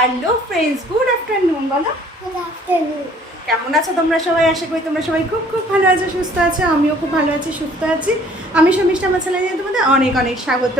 Hello friends, good afternoon. বলো good afternoon. কেমন আছো তোমরা সবাই? আশা করি তোমরা সবাই খুব খুব ভালো আছো, সুস্থ আছো। আমিও খুব ভালো আছি, সুস্থ আছি। আমি শর্মিষ্ঠা আমার চ্যানেলে তোমাদের অনেক অনেক স্বাগত।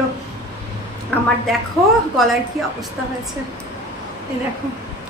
আমার দেখো গলার কি অবস্থা হয়েছে, এই দেখো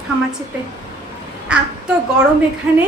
হামা চেপে, এত গরম এখানে।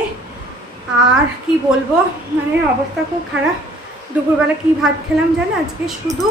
আর কি বলবো, মানে অবস্থা খুব খারাপ। দুপুরবেলা কি ভাত খেলাম জানো? আজকে শুধু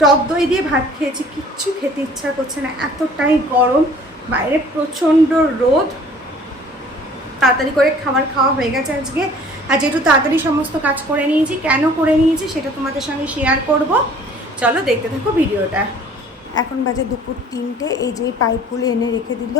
টক দই দিয়ে ভাত খেয়েছি, কিচ্ছু খেতে ইচ্ছা করছে না, এতটাই গরম। বাইরে প্রচণ্ড রোদ। তাড়াতাড়ি করে খাওয়া হয়ে গেছে আজকে। আর যেহেতু তাড়াতাড়ি সমস্ত কাজ করে নিয়েছি, কেন করে নিয়েছি সেটা তোমাদের সঙ্গে শেয়ার করব। চলো দেখতে থাকো ভিডিওটা। এখন বাজে দুপুর 3টে। এই যে পাইপগুলো এনে রেখে দিল,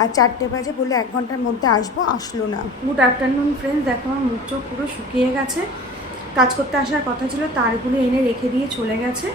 আর 4টে বাজে বললো 1 ঘন্টার মধ্যে আসবো, আসলো না। গুড আফটারনুন ফ্রেন্ডস, দেখো আমার মুখ চোখ পুরো শুকিয়ে গেছে। কাজ করতে আসার কথা ছিল, তারগুলো এনে রেখে দিয়ে চলে গেছে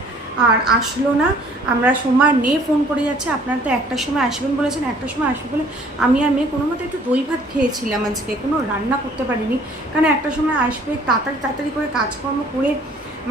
আর আসলো না। আমরা সময় নিয়ে ফোন করে যাচ্ছে, আপনারা তো 1টার সময় আসবেন বলেছেন, 1টার সময় আসবে বলে আমি আর মেয়ে কোনো মতো একটু দই ভাত খেয়েছিলাম আজকে, কোনো রান্না করতে পারিনি। কারণ 1টার সময় আসবে, তাড়াতাড়ি করে কাজকর্ম করে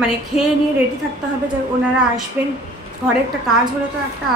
মানে খেয়ে নিয়ে রেডি থাকতে হবে যে ওনারা আসবেন। ঘরে একটা কাজ হলে তো একটা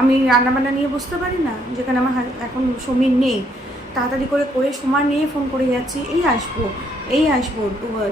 আমি রান্নাবান্না নিয়ে বুঝতে পারি না, যেখানে আমার এখন সমীর নেই। তাড়াতাড়ি করে সময় নিয়ে ফোন করে যাচ্ছি, এই আসবো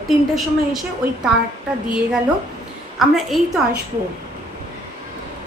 3টার সময় এসে ওই তারটা দিয়ে গেল, আমরা এই তো আসবো,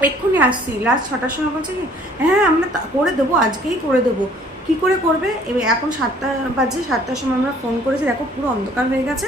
এক্ষুনি আসছি। লাস্ট 6টার সময় বলছে কি হ্যাঁ আমরা করে দেবো, আজকেই করে দেবো। কী করে করবে? এবার এখন 7টা বাজে, 7টার সময় আমরা ফোন করেছি, দেখো পুরো অন্ধকার হয়ে গেছে।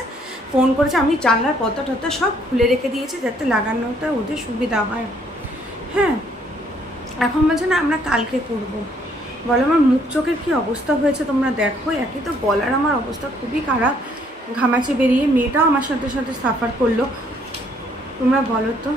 ফোন করেছে, আমি জানলার পর্দা টর্দা সব খুলে রেখে দিয়েছি যাতে লাগানোটা ওদের সুবিধা হয়। হ্যাঁ, এখন বলছে না আমরা কালকে করব। বলো আমার মুখ চোখের কী অবস্থা হয়েছে তোমরা দেখো। একই তো গলার আমার অবস্থা খুবই খারাপ, ঘামাচি বেরিয়ে। মেয়েটাও আমার সাথে সাথে সাফার করলো। তোমরা বলো তো,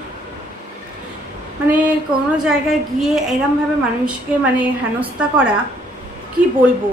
মানে কোনো জায়গায় গিয়ে এরমভাবে মানুষকে মানে হেনস্থা করা, কি বলবো।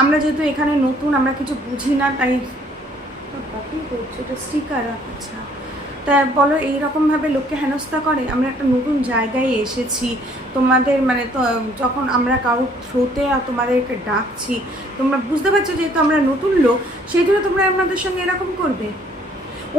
আমরা যেহেতু এখানে নতুন, আমরা কিছু বুঝি না, তাই কী করছে এটা স্টিকার। আচ্ছা, তা বলো এইরকমভাবে লোককে হেনস্থা করে। আমরা একটা নতুন জায়গায় এসেছি, তোমাদের মানে তো যখন আমরা কারোর থ্রুতে তোমাদেরকে ডাকছি, তোমরা বুঝতে পারছো যেহেতু আমরা নতুন লোক, সেই জন্য তোমরা আমাদের সঙ্গে এরকম করবে।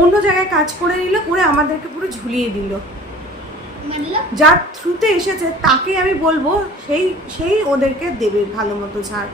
অন্য জায়গায় কাজ করে নিল, করে আমাদেরকে পুরো ঝুলিয়ে দিল। যার থ্রুতে এসেছে তাকে আমি বলবো সেই ওদেরকে দেবে ভালো মতো ছাড়।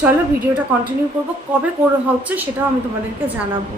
চলো ভিডিওটা কন্টিনিউ করবো, কবে হচ্ছে সেটাও আমি তোমাদেরকে জানাবো।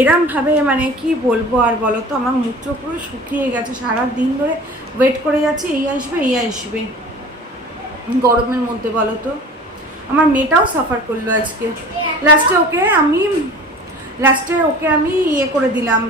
এরমভাবে মানে কি বলবো আর বলো তো, আমার মুখ চোখ পুরো শুকিয়ে গেছে। সারা দিন ধরে ওয়েট করে যাচ্ছি, এই আসবে গরমের মধ্যে। বলো তো, আমার মেয়েটাও সাফার করলো আজকে। লাস্টে ওকে আমি ইয়ে করে দিলাম,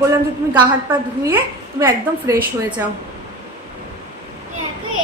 বললাম যে তুমি গা হাত পা ধুয়ে তুমি একদম ফ্রেশ হয়ে যাও।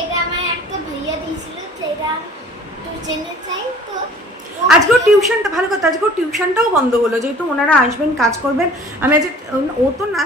এটা আমার একটা ভাইয়া দিয়েছিল, সেটা তো জেনে চাই তো। আজকেও টিউশনটা, ভালো কথা, আজকেও টিউশনটাও বন্ধ হলো, যেহেতু ওনারা আসবেন কাজ করবেন। আমি আজকে ও তো না।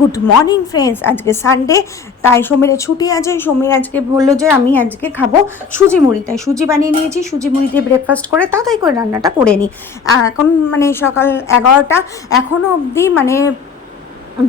গুড মর্নিং ফ্রেন্ডস, আজকে সানডে, তাই সমীরের ছুটি আছে। সমীর আজকে বললো যে আমি আজকে খাবো সুজি মুড়ি, তাই সুজি বানিয়ে নিয়েছি। সুজি মুড়ি দিয়ে ব্রেকফাস্ট করে তাড়াতাড়ি করে রান্নাটা করে নিই। এখন মানে সকাল 11টা, এখনও অবধি মানে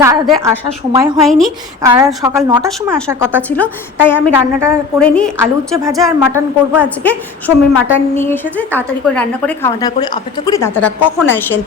দাদাদের আসার সময় হয়নি, আর সকাল 9টার সময় আসার কথা ছিল। তাই আমি রান্নাটা করে নিই, আলু উচ্ছে ভাজা আর মাটন করবো আজকে। সমীর মাটন নিয়ে এসেছে, তাড়াতাড়ি করে রান্না করে খাওয়া দাওয়া করে অপেক্ষা করি দাদারা কখন আসেন।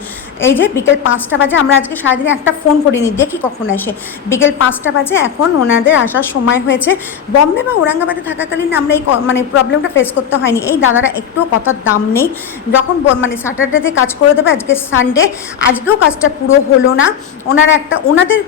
এই যে বিকেল 5টা বাজে, আমরা আজকে সারাদিনে একটা ফোন করিনি, দেখি কখন আসে। বিকেল 5টা বাজে, এখন ওনাদের আসার সময় হয়েছে। বম্বে বা ঔরঙ্গাবাদে থাকাকালীন আমরা এই মানে প্রবলেমটা ফেস করতে হয়নি। এই দাদারা একটুও কথার দাম নেই, যখন মানে স্যাটারডেতে কাজ করে দেবে, আজকে সানডে, আজকেও কাজটা পুরো হলো না। ওনারা ওনাদের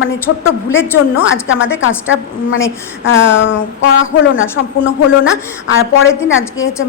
মানে ছোট্ট ভুলের জন্য আজকে আমাদের কাজটা মানে করা হলো না, সম্পূর্ণ হলো না। আর পরের দিন আজকে হচ্ছে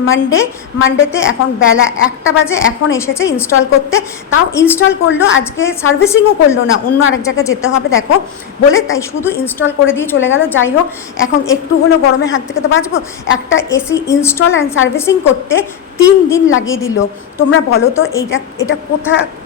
মানডেতে এখন বেলা 1টা বাজে, এখন এসেছে ইনস্টল করতে। তাও ইনস্টল করলো, আজকে সার্ভিসিংও করলো না, অন্য আরেক জায়গায় যেতে হবে দেখো বলে, তাই শুধু ইনস্টল করে দিয়ে চলে গেল। যাই হোক, এখন একটু হলো গরমের হাত থেকে তো বাঁচবো। একটা এসি ইনস্টল অ্যান্ড সার্ভিসিং করতে 3 দিন লাগিয়ে দিল। তোমরা বলো তো এটা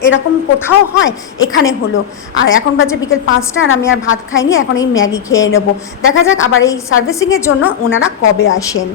এরকম কোথাও হয়? এখানে হলো। আর এখন বাজে বিকেল 5টা, আর আমি আর ভাত খাইনি, এখন এই ম্যাগি খেয়ে নেবো। দেখা যাক আবার এই সার্ভিসিংয়ের জন্য ওনারা কবে আসেন।